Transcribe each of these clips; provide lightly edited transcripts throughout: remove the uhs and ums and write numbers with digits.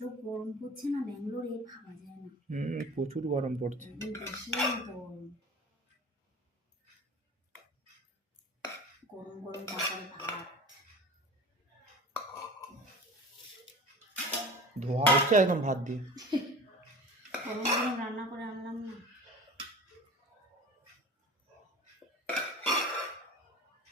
এত গরম পড়ছে না ব্যাঙ্গালোরে, ভাবা যায় না। প্রচুর গরম পড়ছে। বেশি গরম গরম তারপরে ভাত ধোয়া হচ্ছে একদম ভাত দিয়ে। গরম গরম রান্না করে আনলাম না।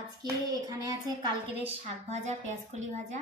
আজকে এখানে আছে কালকের শাক ভাজা, পেঁয়াজকলি ভাজা,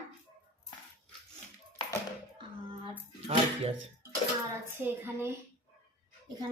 আর কি আছে? আর আছে এখানে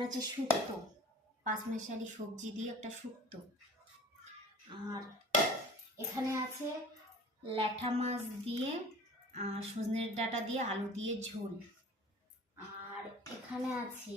আছে শুক্তো, পাঁচমেশালি সবজি দিয়ে একটা শুক্তো। আর এখানে আছে ল্যাঠা মাছ দিয়ে সজনের ডাঁটা দিয়ে আলু দিয়ে ঝোল। আর এখানে আছে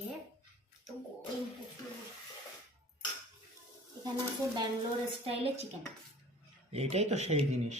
এখানে আছে ব্যাঙ্গালোর স্টাইলে চিকেন। এইটাই তো সেই জিনিস,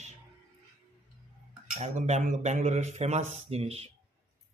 একদম ব্যাঙ্গালোরের ফেমাস জিনিস।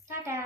টাটা।